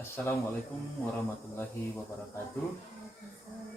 Assalamualaikum warahmatullahi wabarakatuh.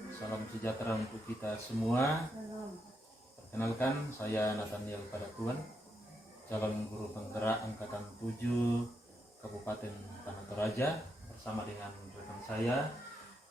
Salam sejahtera untuk kita semua. Perkenalkan, saya Nathaniel Padatuan, calon guru penggerak angkatan 7 Kabupaten Tanah Toraja, bersama dengan rekan saya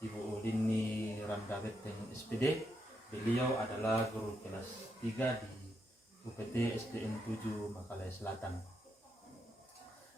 Ibu Ulini Randa Beteng SPD. Beliau adalah guru kelas 3 di UPT SDN 7 Makalaya Selatan.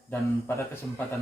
Dan pada kesempatan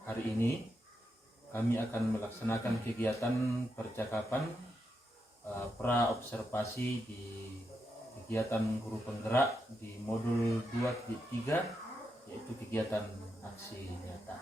hari ini kami akan melaksanakan kegiatan percakapan pra observasi di kegiatan guru penggerak di modul 2.3, yaitu kegiatan aksi nyata.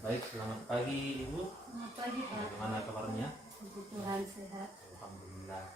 Baik, selamat pagi Ibu. Selamat pagi Pak. Bagaimana kabarnya? Puji Tuhan sehat. Alhamdulillah.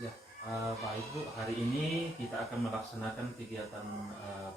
Ya, baik Bu, hari ini kita akan melaksanakan kegiatan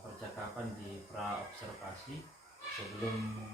percakapan di pra observasi sebelum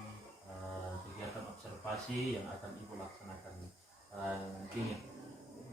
kegiatan observasi yang akan Ibu laksanakan nantinya.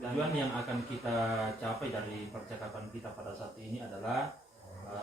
Tujuan yang akan kita capai dari percakapan kita pada saat ini adalah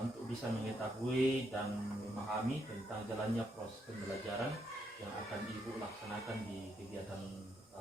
untuk bisa mengetahui dan memahami tentang jalannya proses pembelajaran yang akan Ibu laksanakan di kegiatan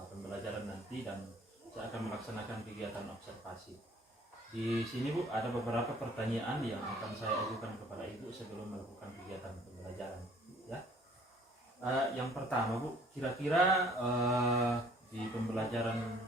pembelajaran nanti, dan saya akan melaksanakan kegiatan observasi. Di sini Bu, ada beberapa pertanyaan yang akan saya ajukan kepada Ibu sebelum melakukan kegiatan pembelajaran. Ya, yang pertama Bu, kira-kira di pembelajaran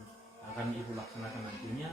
akan Ibu laksanakan nantinya,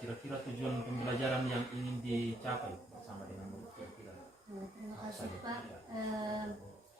kira-kira tujuan pembelajaran yang ingin dicapai bersama dengan murid kira-kira. Terima kasih Pak.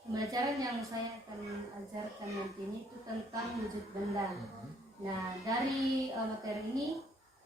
Pembelajaran yang saya akan ajarkan nantinya itu tentang wujud benda. Nah, dari materi ini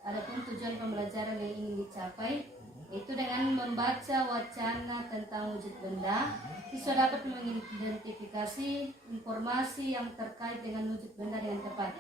adapun tujuan pembelajaran yang ingin dicapai yaitu dengan membaca wacana tentang wujud benda, siswa dapat mengidentifikasi informasi yang terkait dengan wujud benda dengan tepat.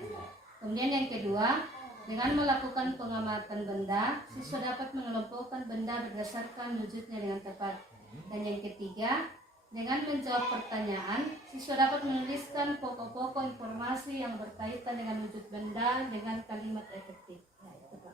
Kemudian yang kedua, dengan melakukan pengamatan benda, siswa dapat mengelompokkan benda berdasarkan wujudnya dengan tepat. Dan yang ketiga, dengan menjawab pertanyaan, siswa dapat menuliskan pokok-pokok informasi yang berkaitan dengan wujud benda dengan kalimat efektif.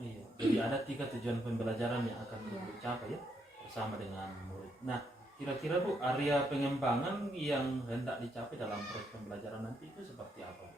Iya, jadi ada 3 tujuan pembelajaran yang akan dicapai ya, bersama dengan murid. Nah, kira-kira Bu, area pengembangan yang hendak dicapai dalam proses pembelajaran nanti itu seperti apa Bu?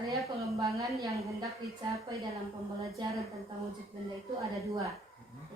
Area pengembangan yang hendak dicapai dalam pembelajaran tentang wujud benda itu ada 2,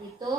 yaitu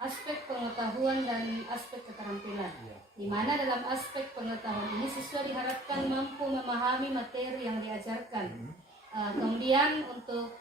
aspek pengetahuan dan aspek keterampilan. Di mana dalam aspek pengetahuan ini siswa diharapkan mampu memahami materi yang diajarkan. Kemudian untuk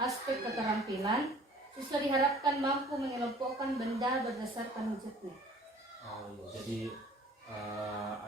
aspek keterampilan, siswa diharapkan mampu mengelompokkan benda berdasarkan wujudnya. Oh iya, jadi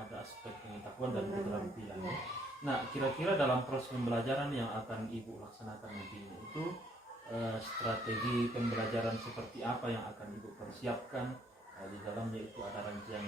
ada aspek pengetahuan dan keterampilan. Nah, kira-kira dalam proses pembelajaran yang akan Ibu laksanakan nantinya itu strategi pembelajaran seperti apa yang akan Ibu persiapkan? Di dalamnya itu ada rangkaian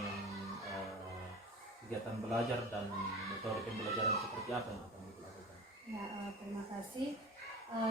kegiatan belajar dan metode pembelajaran seperti apa yang akan Ibu lakukan? Ya, terima kasih.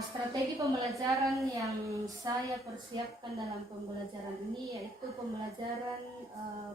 Strategi pembelajaran yang saya persiapkan dalam pembelajaran ini yaitu pembelajaran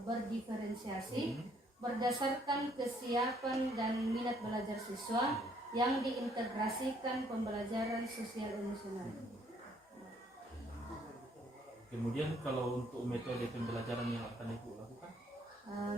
berdiferensiasi berdasarkan kesiapan dan minat belajar siswa yang diintegrasikan pembelajaran sosial emosional. Kemudian kalau untuk metode pembelajaran yang akan Ibu lakukan?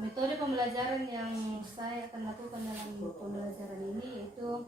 Metode pembelajaran yang saya akan lakukan dalam pembelajaran ini yaitu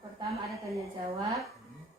pertama ada tanya jawab,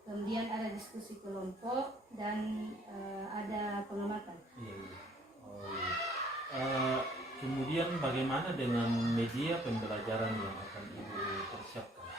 kemudian ada diskusi kelompok, dan ada pengamatan. Kemudian bagaimana dengan media pembelajaran yang akan Ibu persiapkan?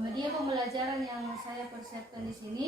Media pembelajaran yang saya persiapkan di sini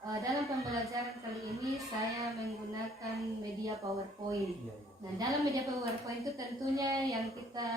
dalam pembelajaran kali ini saya menggunakan media PowerPoint. Nah, dalam media PowerPoint itu tentunya yang kita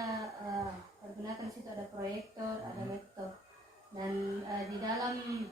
pergunakan di situ ada proyektor, ada laptop, dan di dalam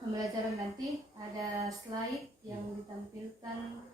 pembelajaran nanti ada slide yang ditampilkan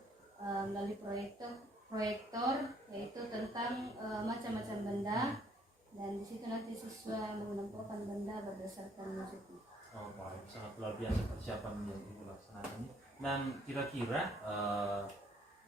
melalui proyektor yaitu tentang macam-macam benda, dan di situ nanti siswa mengelompokkan benda berdasarkan wujudnya. Oh baik, sangat luar biasa persiapan yang Ibu laksanakan. Dan kira-kira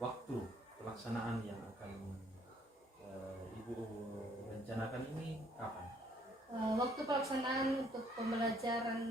waktu pelaksanaan yang akan Ibu rencanakan ini kapan? Waktu pelaksanaan untuk pembelajaran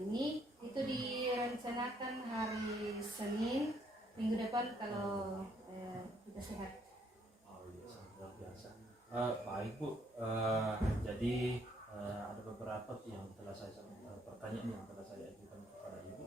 ini itu direncanakan hari Senin minggu depan kalau kita sehat. Baik Bu, jadi ada beberapa yang telah pertanyaan yang telah saya ajukan kepada Ibu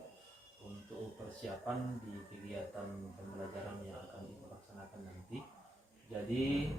untuk persiapan di kegiatan pembelajaran yang akan Ibu laksanakan nanti. Jadi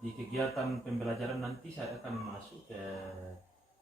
di kegiatan pembelajaran nanti saya akan masuk ke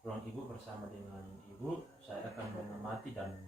ruang Ibu bersama dengan Ibu. Saya akan mengamati dan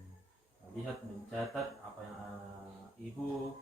melihat, mencatat apa yang Ibu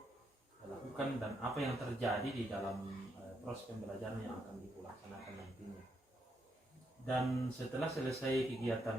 lakukan dan apa yang terjadi di dalam proses pembelajaran yang akan Ibu laksanakan nantinya. Dan setelah selesai kegiatan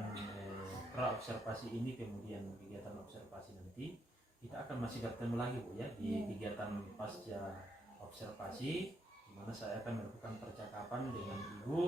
pra-observasi ini, kemudian kegiatan observasi nanti, kita akan masih bertemu lagi Bu ya di kegiatan pasca observasi, di mana saya akan melakukan percakapan dengan Ibu.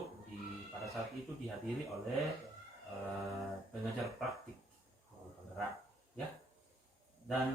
Pada saat itu dihadiri oleh pengajar praktik penggerak ya. Dan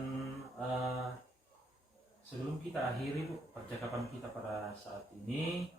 sebelum kita akhiri Bu percakapan kita pada saat ini,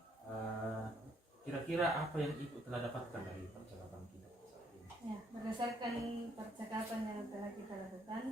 kira-kira apa yang Ibu telah dapatkan dari percakapan kita saat ini? Ya, berdasarkan percakapan yang telah kita lakukan,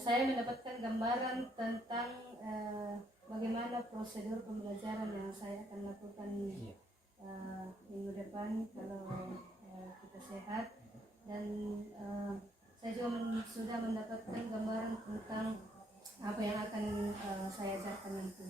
saya mendapatkan gambaran tentang bagaimana prosedur pembelajaran yang saya akan lakukan minggu depan kalau kita sehat. Dan saya juga sudah mendapatkan gambaran tentang apa yang akan saya ajarkan nanti.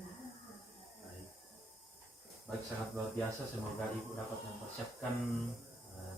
Baik, sangat luar biasa. Semoga Ibu dapat mempersiapkan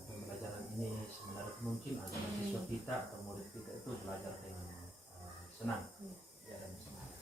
pembelajaran ini semenarik mungkin agar siswa kita atau murid kita itu belajar dengan senang dan semangat.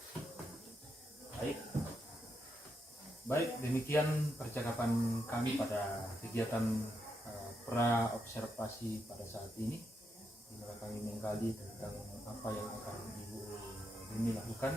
Baik, demikian percakapan kami pada kegiatan pra observasi pada saat ini, di mana kami menggali tentang apa yang akan Ibu Dini lakukan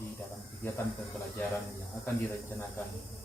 di dalam kegiatan pembelajaran yang akan direncanakan minggu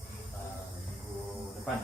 depan.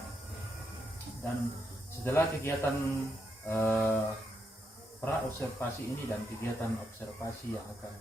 Dan setelah kegiatan pra observasi ini dan kegiatan observasi yang akan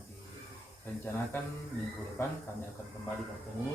direncanakan minggu depan, kami akan kembali bertemu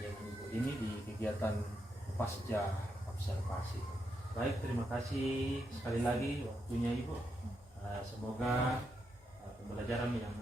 dengan Ibu ini di kegiatan pasca observasi. Baik, terima kasih sekali lagi waktunya Ibu. Semoga pembelajaran yang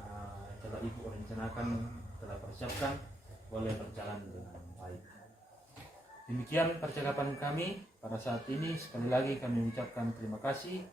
telah Ibu rencanakan, telah persiapkan, boleh berjalan dengan baik. Demikian percakapan kami pada saat ini. Sekali lagi kami mengucapkan terima kasih.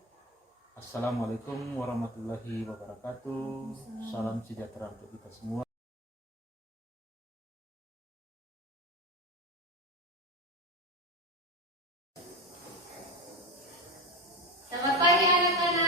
Assalamualaikum warahmatullahi wabarakatuh. Salam sejahtera untuk kita semua. Selamat pagi anak-anak.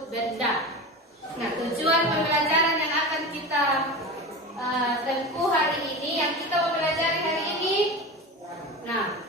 wujud benda. Nah, tujuan pembelajaran yang akan kita tempuh hari ini, yang kita mempelajari hari ini, nah,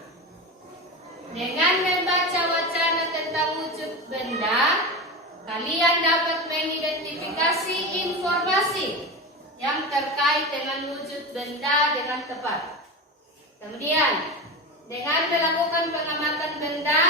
dengan membaca wacana tentang wujud benda, kalian dapat mengidentifikasi informasi yang terkait dengan wujud benda dengan tepat. Kemudian, dengan melakukan pengamatan benda,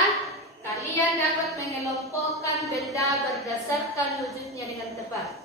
kalian dapat mengelompokkan benda berdasarkan wujudnya dengan tepat.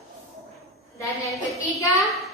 Dan yang ketiga,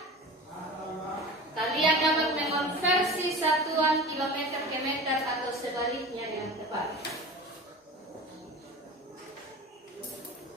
kalian dapat mengonversi satuan kilometer ke meter atau sebaliknya dengan tepat.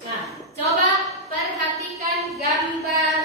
Nah, coba perhatikan gambar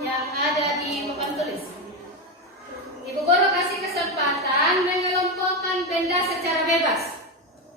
yang ada di papan tulis. Ibu guru kasih kesempatan mengelompokkan benda secara bebas.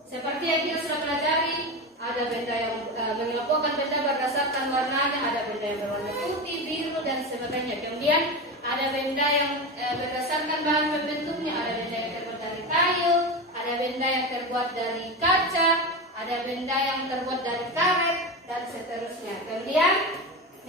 Seperti yang kita sudah pelajari, ada benda yang mengelompokkan benda berdasarkan warnanya, ada benda yang berwarna putih, biru, dan sebagainya. Kemudian ada benda yang berdasarkan bahan pembentuknya, ada benda yang terbuat dari kayu, ada benda yang terbuat dari kaca, ada benda yang terbuat dari karet, dan seterusnya. Kemudian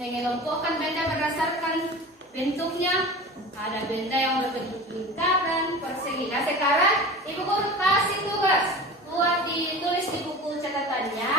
mengelompokkan benda berdasarkan bentuknya, ada benda yang berbentuk lingkaran, persegi. Nah, sekarang ibu guru kasih tugas buat ditulis di buku catatannya,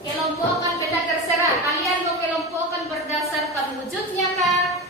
kelompokkan benda terserah. Kalian mau kelompokkan berdasarkan wujudnya kah?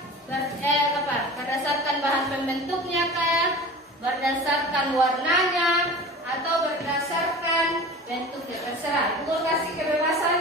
Berdasarkan bahan pembentuknya kah? Berdasarkan warnanya? Atau berdasarkan bentuknya? Terserah. Ibu guru kasih kebebasan,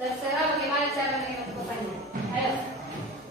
terserah bagaimana cara mengelompokkannya. Ayo,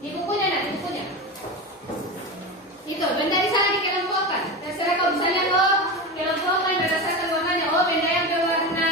di bukunya, nah, di bukunya. Itu benda di sana dikelompokkan. Terserah kalau misalnya kelompokkan berdasarkan warnanya. Oh, benda yang berwarna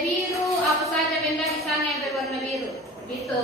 biru, apa saja benda di sana yang berwarna biru. Gitu.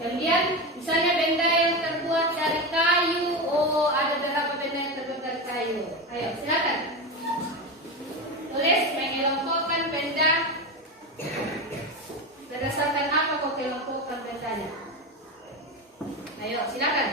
Kemudian misalnya benda yang terbuat dari kayu. Oh, ada berapa benda yang terbuat dari kayu. Ayo, silakan. Tulis mengelompokkan benda berdasarkan apa kau kelompokkan bendanya. Ayo, silakan.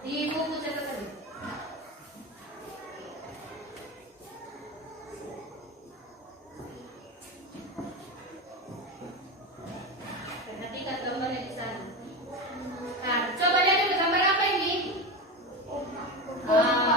Di buku catatan. Perhatikan gambarnya di sana. Nah, coba lihat dulu gambar apa ini? Pompa.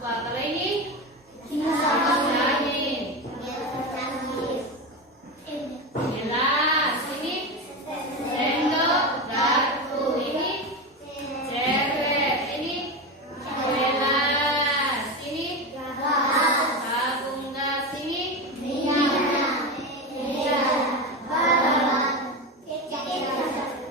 Kalau ini? Angin. Gelas. Ini? Sendok. Garpu. Ini? Ceret. Ini? Gelas. Ini? Tabung gas. Ini?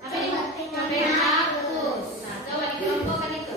Apa ini? Cabai hapus. Nah, coba dikelompokkan itu.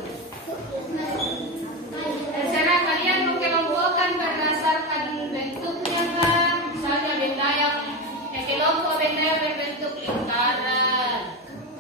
Terserah kalian mau kelompokkan berdasarkan bentuknya kan. Misalnya benda yang kelompok benda yang berbentuk lingkaran,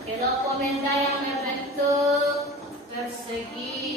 kelompok benda yang berbentuk persegi.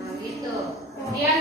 Nah, gitu. Kemudian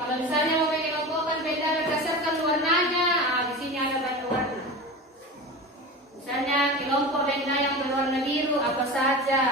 kalau misalnya mau mengelompokkan benda berdasarkan warnanya, di sini ada banyak warna. Misalnya kelompok benda yang berwarna biru apa saja.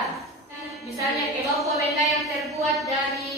Misalnya kelompok benda yang terbuat dari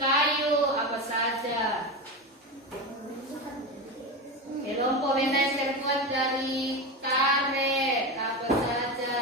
kayu apa saja. Kelompok benda yang terbuat dari karet apa saja.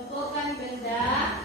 Kelompokkan benda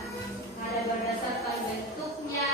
ada berdasarkan bentuknya.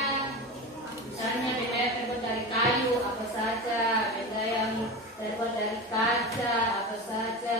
Misalnya benda yang terbuat dari kayu apa saja, benda yang terbuat dari kaca apa saja.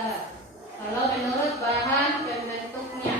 Kalau menurut bahan pembentuknya.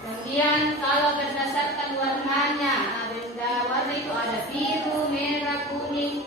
Kemudian kalau berdasarkan warnanya, benda warna itu ada biru, merah, kuning.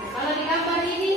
Nah, kalau di gambar ini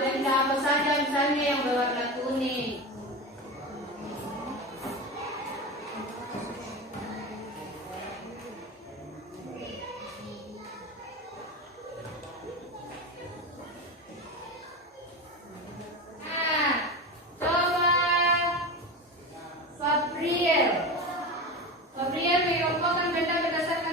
benda apa saja misalnya yang berwarna kuning.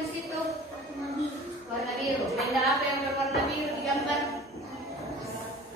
di situ? Warna biru. Benda apa yang berwarna biru di gambar?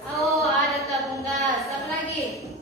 Oh, ada tabung gas. Apa lagi?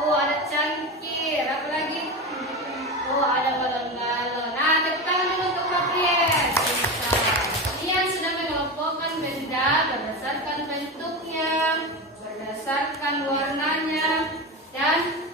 Oh, ada cangkir. Apa lagi? Oh, ada balon-balon. Nah, tepuk tangan dulu untuk Pak Priyes. Kalian sudah mengelompokkan benda berdasarkan bentuknya, berdasarkan warnanya, dan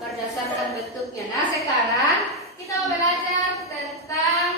berdasarkan bentuknya. Nah, sekarang kita mau belajar tentang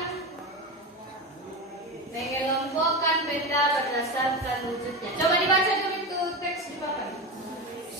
mengelompokkan benda berdasarkan wujudnya. Coba dibaca dulu itu teks di papan.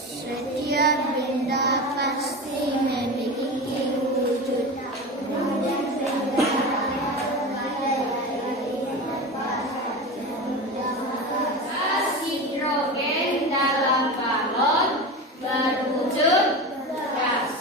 Setiap benda pasti memiliki wujud. Gas hidrogen dalam balon berwujud gas.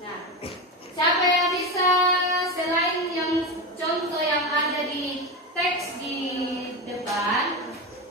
Nah, siapa yang bisa selain yang contoh yang ada di teks di depan,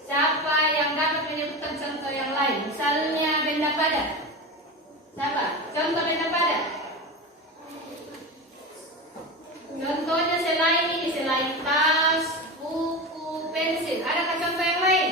siapa yang dapat menyebutkan contoh yang lain? Misalnya benda padat. Siapa? Contoh benda padat. Contohnya selain ini, selain tas, buku, pensil. Adakah contoh yang lain?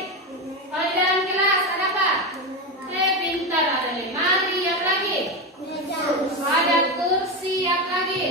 Kalau di dalam kelas ada apa? Pintar, ada lemari, apa lagi? Ada kursi, apa lagi?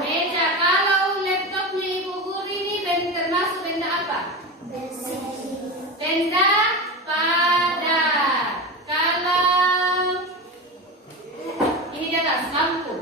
Meja. Kalau laptopnya Ibu Guru ini termasuk benda apa? Benda padat. Kalau ini dia lampu,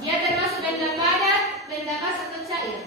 dia termasuk benda padat, benda gas atau cair?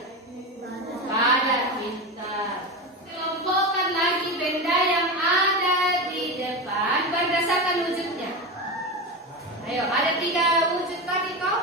Padat, pintar. Kelompokkan lagi benda yang ada di depan berdasarkan wujudnya. Ayo, ada 3 wujud tadi kok.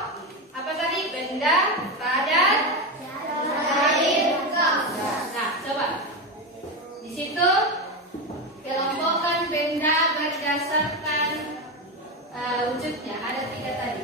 Apa tadi? Benda padat, cair, gas. Nah, coba. Di situ kelompokkan benda berdasarkan wujudnya. Ada 3 tadi.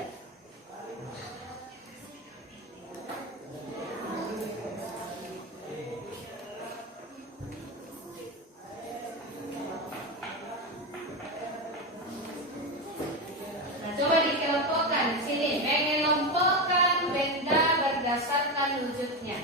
Nah, coba dikelompokkan di sini. Mengelompokkan benda berdasarkan wujudnya.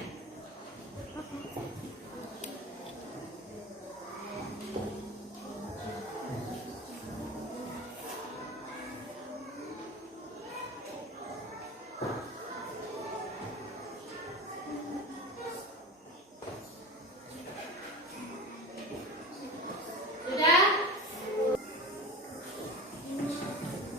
Sudah?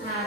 Nah,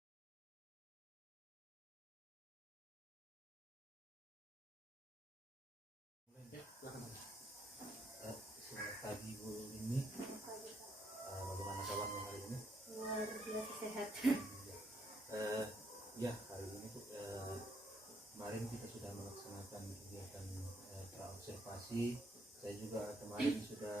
observasi. Saya juga kemarin sudah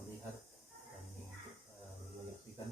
melihat dan menyaksikan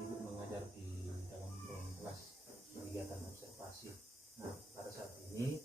ibu mengajar di dalam ruang kelas kegiatan observasi. Nah, pada saat ini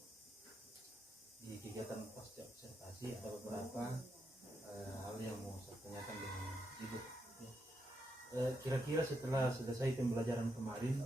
di kegiatan pasca observasi ada beberapa hal yang mau saya tanyakan dengan ibu. Kira-kira setelah selesai pembelajaran kemarin,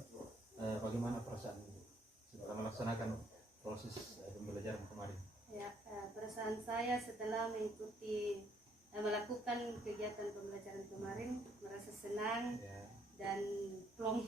bagaimana perasaan ibu setelah melaksanakan proses pembelajaran kemarin? Ya, perasaan saya setelah mengikuti melakukan kegiatan pembelajaran kemarin merasa senang Ya. dan plong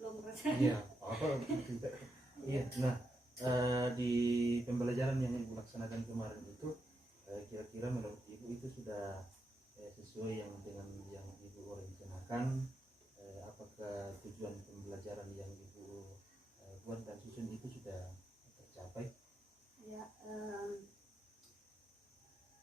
rasanya. Iya, apa tidak? Iya. Nah, di pembelajaran yang ibu laksanakan kemarin itu, kira-kira menurut ibu itu sudah sesuai yang dengan yang ibu rencanakan? Apakah tujuan pembelajaran yang ibu buat dan susun itu sudah tercapai? Ya,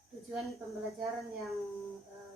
tujuan pembelajaran yang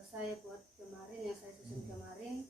saya buat kemarin, yang saya susun kemarin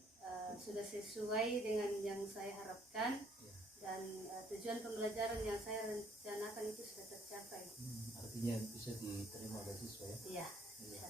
sudah sesuai dengan yang saya harapkan. Ya. Dan tujuan pembelajaran yang saya rencanakan itu sudah tercapai. Artinya bisa diterima oleh siswa ya? Iya. Iya.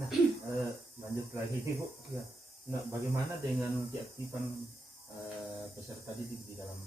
Nah, lanjut lagi nih Bu. Ya. Nah, bagaimana dengan keaktifan peserta didik di dalam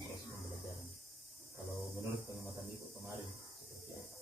proses pembelajaran? Kalau menurut pengamatan Ibu kemarin seperti apa?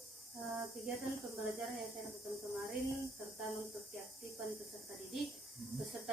Kegiatan pembelajaran yang saya lakukan kemarin, terutama untuk keaktifan peserta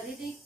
didik,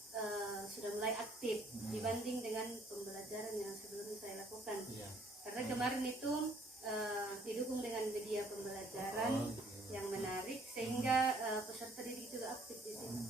sudah mulai aktif dibanding dengan pembelajaran yang sebelumnya saya lakukan. Iya. Karena kemarin itu didukung dengan media pembelajaran yang menarik, sehingga peserta didik juga aktif di sini.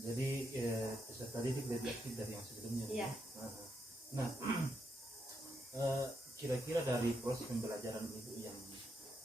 Jadi peserta didik lebih aktif dari yang sebelumnya. Iya. Nah, kira-kira dari proses pembelajaran itu yang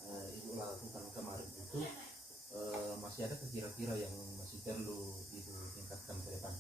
ibu lakukan kemarin itu masih ada kira-kira yang masih perlu ibu tingkatkan ke depan?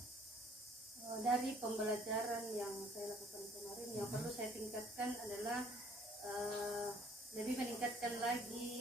Dari pembelajaran yang saya lakukan kemarin, yang perlu saya tingkatkan adalah lebih meningkatkan lagi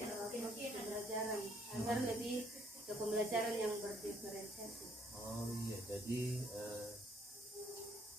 proses pembelajaran agar lebih ke pembelajaran yang berdiferensiasi. Oh iya, jadi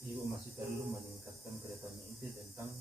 ibu masih perlu meningkatkan ke depannya itu tentang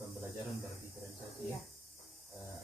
pembelajaran berdiferensiasi ya.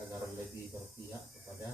Agar lebih berpihak kepada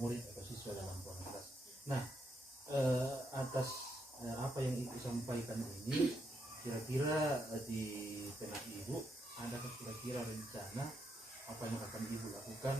murid atau siswa dalam ruang kelas. Nah, atas apa yang ibu sampaikan ini, kira-kira di benak ibu ada kira-kira rencana apa yang akan ibu lakukan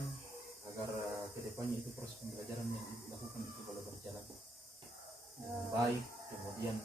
agar kedepannya itu proses pembelajaran yang ibu lakukan itu boleh berjalan dengan baik, kemudian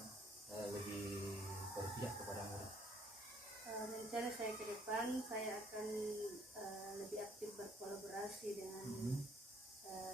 lebih berpihak kepada murid. Rencana saya ke depan, saya akan lebih aktif berkolaborasi dengan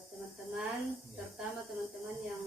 teman-teman, terutama teman-teman yang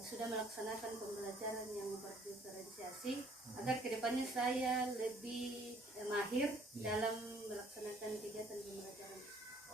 sudah melaksanakan pembelajaran yang berdiferensiasi, agar kedepannya saya lebih mahir dalam melaksanakan kegiatan pembelajaran.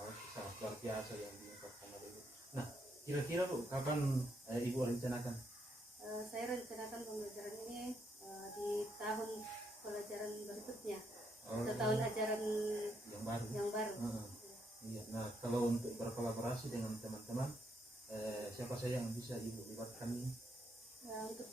Oh, sangat luar biasa yang diungkapkan oleh ibu. Nah, kira-kira Bu, kapan ibu rencanakan? Saya rencanakan pembelajaran ini di tahun pelajaran berikutnya, atau tahun ajaran yang baru. Iya. Nah, kalau untuk berkolaborasi dengan teman-teman, siapa saja yang bisa ibu libatkan ini? Untuk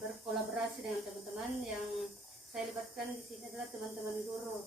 berkolaborasi dengan teman-teman yang saya libatkan di sini adalah teman-teman guru,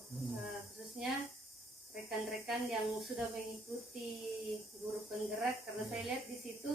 khususnya rekan-rekan yang sudah mengikuti guru penggerak, karena saya lihat di situ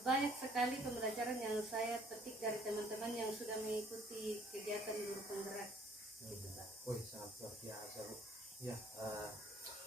banyak sekali pembelajaran yang saya petik dari teman-teman yang sudah mengikuti kegiatan guru penggerak. Oh, sangat luar biasa Bu. Ya,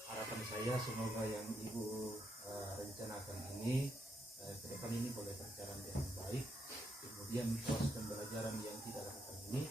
harapan saya semoga yang ibu rencanakan ini ke depan ini boleh berjalan dengan baik. Kemudian proses pembelajaran yang kita lakukan ini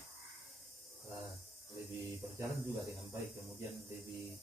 lebih berjalan juga dengan baik. Kemudian lebih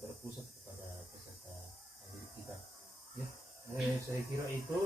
berpusat kepada peserta didik kita. Ya. Saya kira itu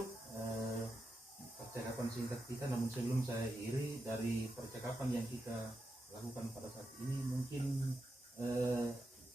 percakapan singkat kita, namun sebelum saya iri dari percakapan yang kita lakukan pada saat ini, mungkin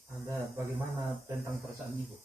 Anda bagaimana tentang perasaan ibu?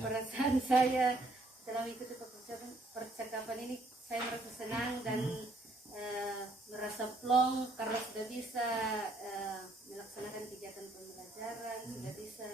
Perasaan saya dalam ikuti percakapan ini, saya merasa senang dan merasa plong karena sudah bisa melaksanakan kegiatan pembelajaran, sudah bisa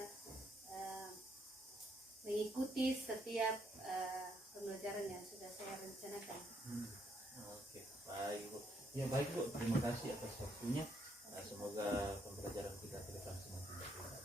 mengikuti setiap pembelajaran yang sudah saya rencanakan. Oke, baik Bu. Ya baik Bu, terima kasih atas waktunya. Semoga pembelajaran kita ke depan semakin baik.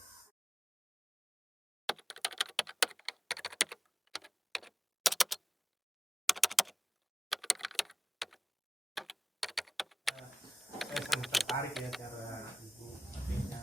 Saya sangat tertarik ya cara ibu artinya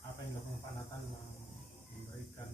apa yang dilakukan Pak Nathan memberikan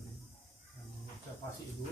observasi ibu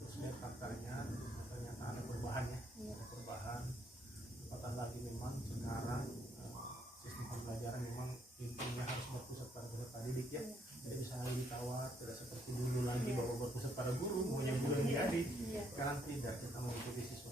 terus lihat faktanya ternyata ada perubahan ya, ada perubahan. Apatah lagi memang sekarang sistem pembelajaran memang intinya harus berpusat pada peserta didik ya, jadi bisa lebih tawar, tidak seperti dulu lagi bahwa berpusat pada guru maunya guru yang jadi. Sekarang tidak, kita mengikuti siswa